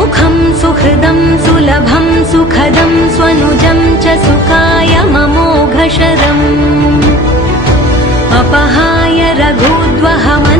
सुमुखं सुहृदं सुलभं सुखदं स्वनुजं च सुखाय ममोघशरम् अपहाय रघुद्वहमन्यमहं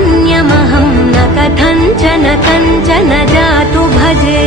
न कथञ्चन कञ्चन जातु भजे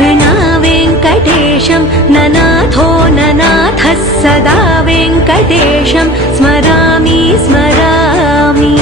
विना वेङ्कटेशं ननाथो ननाथः सदा वेङ्कटेशं स्मरामि स्मरामि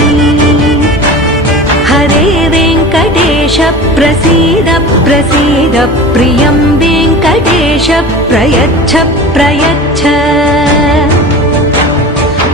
हरे वेङ्कटेश प्रसीद प्रसीद प्रियं वेङ्कटेश प्रयच्छ प्रयच्छ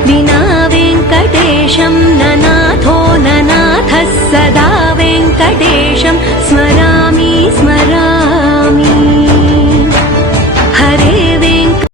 विना वेङ्कटेशं ननाथो ननाथः सदा